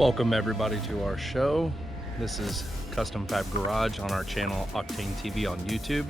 Welcome everybody to our show. This is Custom Fab Garage on our channel Octane TV on YouTube.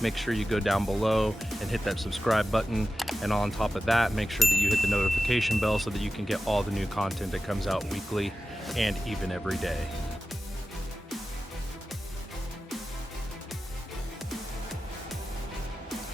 Make sure you go down below and hit that subscribe button, and on top of that, make sure that you hit the notification bell so that you can get all the new content that comes out weekly and even every day.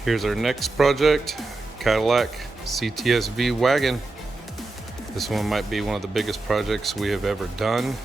Here's our next project, Cadillac Cts-V wagon. This one might be one of the biggest projects we have ever done,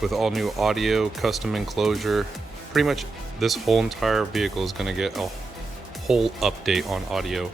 with all new audio, custom enclosure. Pretty much this whole entire vehicle is going to get a whole update on audio,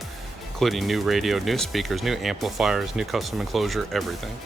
including new radio, new speakers, new amplifiers, new custom enclosure, everything.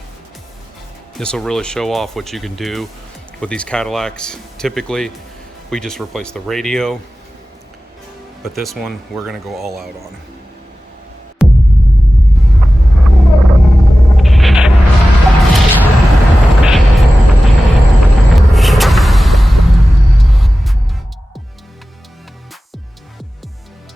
This will really show off what you can do with these Cadillacs. Typically, we just replace the radio, but this one we're going to go all out on.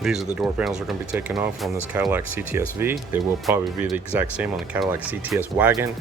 These are the door panels we're going to be taking off on this Cadillac CTSV. They will probably be the exact same on the Cadillac CTS wagon.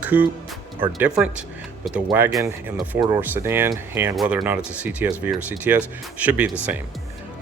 Coupe are different, but the wagon and the four-door sedan, and whether or not it's a CTSV or CTS, should be the same.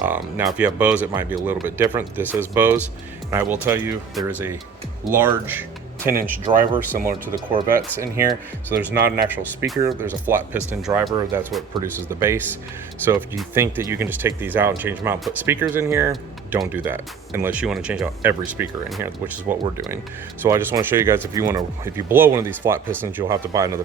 Now, if you have Bose, it might be a little bit different. This is Bose, and I will tell you there is a large 10-inch driver similar to the Corvettes in here. So there's not an actual speaker, there's a flat piston driver. That's what produces the bass. So if you think that you can just take these out and change them out and put speakers in here, don't do that unless you want to change out every speaker in here, which is what we're doing. So I just want to show you guys, if you blow one of these flat pistons, you'll have to buy another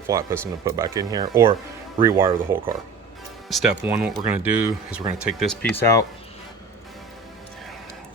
flat piston to put back in here or rewire the whole car. Step one, what we're going to do is we're going to take this piece out.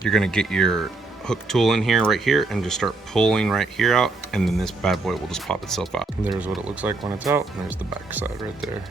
You're going to get your hook tool in here, right here, and just start pulling right here out, and then this bad boy will just pop itself out. And there's what it looks like when it's out, and there's the back side right there.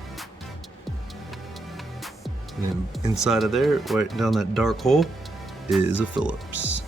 And then inside of there, right down that dark hole, is a Phillips.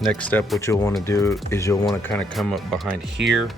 Next step, what you'll want to do is you'll want to kind of come up behind here,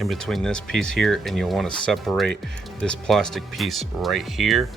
in between this piece here, and you'll want to separate this plastic piece right here,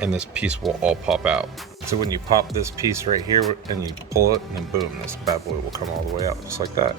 and this piece will all pop out. So when you pop this piece right here and you pull it, and then boom, this bad boy will come all the way out just like that.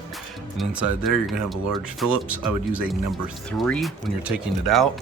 And inside there, you're gonna have a large Phillips. I would use a number 3 when you're taking it out.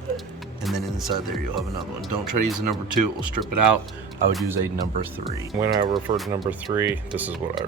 And then inside there, you'll have another one. Don't try to use a number 2, it will strip it out. I would use a number 3. When I refer to number 3, this is what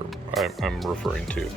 I'm referring to.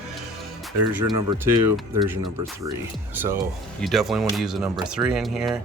There's your number 2, there's your number 3. So you definitely want to use a number 3 in here.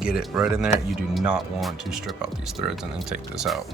Get it right in there. You do not want to strip out these threads and then take this out.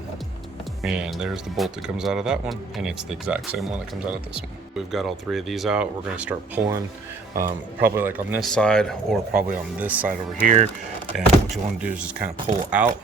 And there's the bolt that comes out of that one, and it's the exact same one that comes out of this one. We've got all 3 of these out. We're going to start pulling, probably like on this side or probably on this side over here. And what you want to do is just kind of pull out.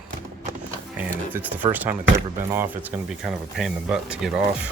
And if it's the first time it's ever been off, it's going to be kind of a pain in the butt to get off.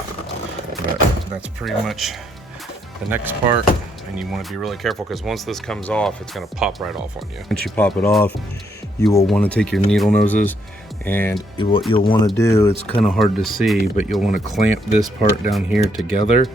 But that's pretty much the next part. And you want to be really careful, because once this comes off, it's going to pop right off on you. Once you pop it off, you will want to take your needle noses, and what you'll want to do, it's kind of hard to see, but you'll want to clamp this part down here together.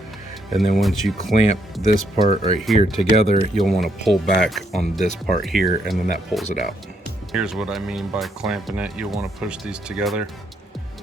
And then once you clamp this part right here together, you'll want to pull back on this part here, and then that pulls it out. Here's what I mean by clamping it. You'll want to push these together,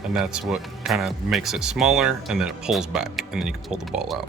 and that's what kind of makes it smaller, and then it pulls back, and then you can pull the ball out.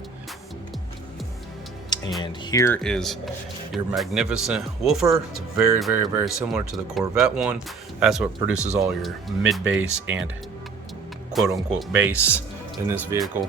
And here is your magnificent woofer. It's very, very, very similar to the Corvette one. That's what produces all your mid bass and quote unquote bass in this vehicle.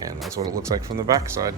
And that's what it looks like from the back side.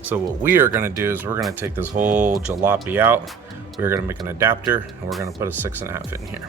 So what we are gonna do is we're gonna take this whole jalopy out. We're gonna make an adapter, and we're gonna put a 6.5 in here.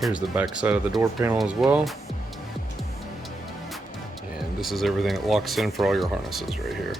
Here's the back side of the door panel as well. And this is everything that locks in for all your harnesses right here.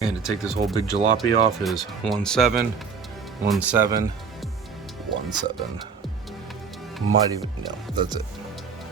And to take this whole big jalopy off is 1 7 1 7 1 7. Might even, no, that's it.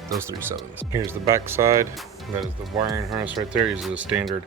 Those 3 sevens. Here's the back side. That is the wiring harness right there. Uses a standard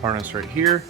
harness right here.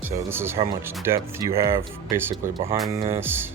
So this is how much depth you have basically behind this.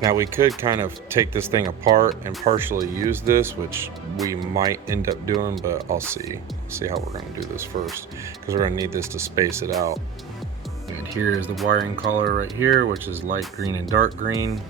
Now we could kind of take this thing apart and partially use this, which we might end up doing, but I'll see how we're gonna do this first, because we're gonna need this to space it out. And here is the wiring collar right here, which is light green and dark green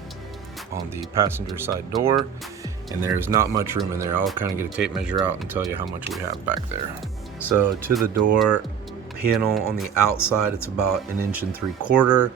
on the passenger side door. And there's not much room in there. I'll kind of get a tape measure out and tell you how much we have back there. So to the door panel on the outside, it's about 1.75 inches.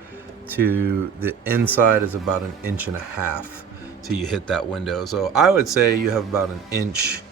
To the inside is about 1.5 inches till you hit that window. So I would say you have about 1 inch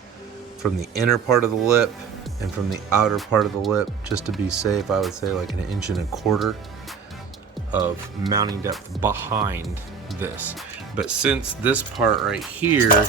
from the inner part of the lip and from the outer part of the lip. Just to be safe, I would say like 1.25 inches of mounting depth behind this. But since this part right here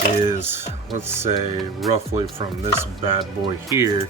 is, let's say, roughly from this bad boy here,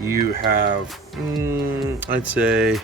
you have, I'd say,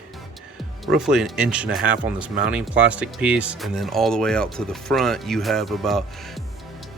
roughly 1.5 inches on this mounting plastic piece, and then all the way out to the front, you have about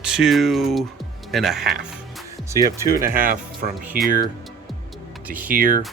2.5. So you have 2.5 from here to here,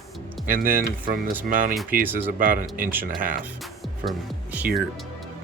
and then from this mounting piece is about 1.5 inches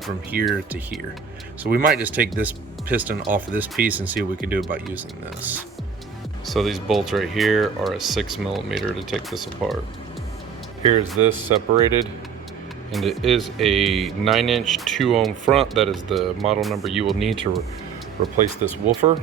from here to here. So we might just take this piston off of this piece and see what we can do about using this. So these bolts right here are a 6mm to take this apart. Here is this separated, and it is a 9-inch 2-ohm front. That is the model number you will need to replace this woofer.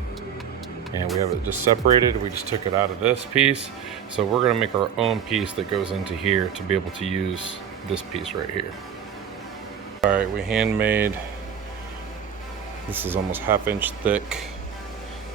And we have it just separated. We just took it out of this piece. So we're gonna make our own piece that goes into here to be able to use this piece right here. All right, we handmade, this is almost 1/2 inch thick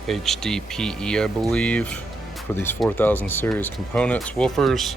HDPE, I believe, for these 4000 series components, woofers.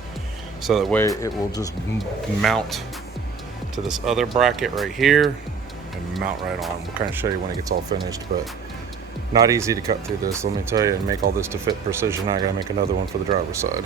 So that way it will just mount to this other bracket right here and mount right on. We'll kind of show you when it gets all finished, but not easy to cut through this, let me tell you, and make all this to fit precision. I gotta make another one for the driver's side.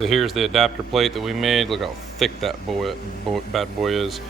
So here's the adapter plate that we made. Look how thick that bad boy is.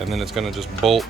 And then it's gonna just bolt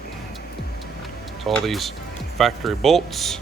to all these factory bolts.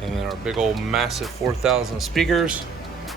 And then our big old massive 4000 speakers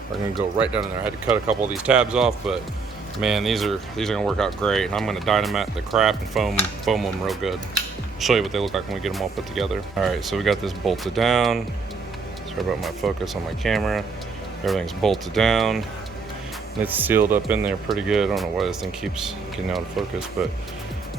are gonna go right down in there. I had to cut a couple of these tabs off, but man, these are gonna work out great. And I'm gonna dynamite the crap and foam them real good. I'll show you what they look like when we get them all put together. All right, so we got this bolted down. Sorry about my focus on my camera. Everything's bolted down. And it's sealed up in there pretty good. I don't know why this thing keeps getting out of focus, but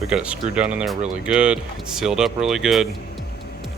we got it screwed down in there really good. It's sealed up really good.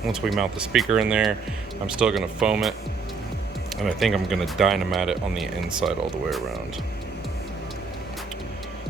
Once we mount the speaker in there, I'm still gonna foam it. And I think I'm gonna dynamite it on the inside all the way around.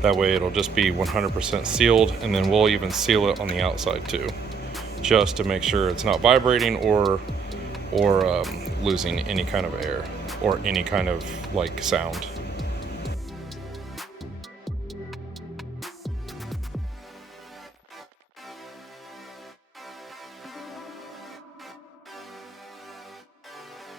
That way it'll just be 100% sealed, and then we'll even seal it on the outside too, just to make sure it's not vibrating or losing any kind of air or any kind of like sound.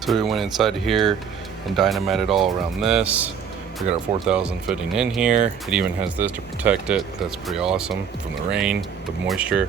So we went inside here and dynamited all around this. We got our 4000 fitting in here. It even has this to protect it. That's pretty awesome from the rain, the moisture.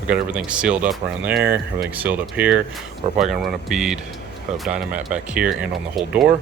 We got everything sealed up around there, everything sealed up here. We're probably gonna run a bead of Dynamat back here and on the whole door,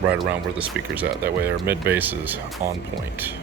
right around where the speaker's at. That way our mid bass is on point.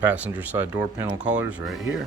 Passenger side door panel collars right here.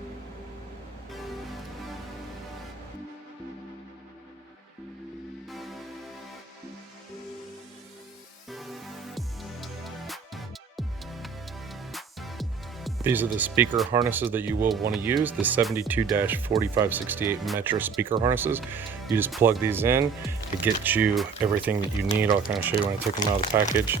These are the speaker harnesses that you will want to use, the 72-4568 Metro speaker harnesses. You just plug these in to get you everything that you need. I'll kind of show you when I take them out of the package.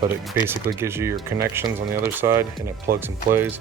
But it basically gives you your connections on the other side and it plugs and plays.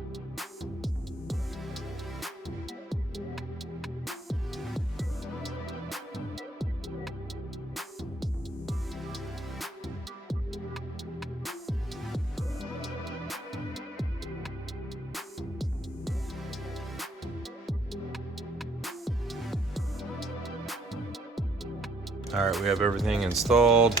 All right, we have everything installed.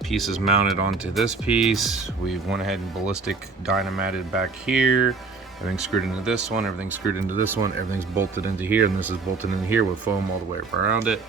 Pieces mounted onto this piece. We've went ahead and ballistic dynamatted back here. Everything's screwed into this one, everything's screwed into this one, everything's bolted into here, and this is bolted in here with foam all the way around it.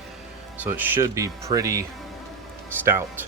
So it should be pretty stout.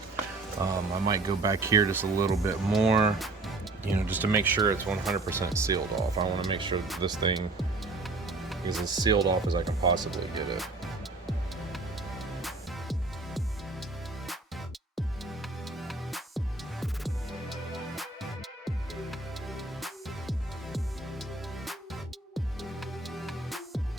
I might go back here just a little bit more, you know, just to make sure it's 100% sealed off. I want to make sure that this thing is as sealed off as I can possibly get it.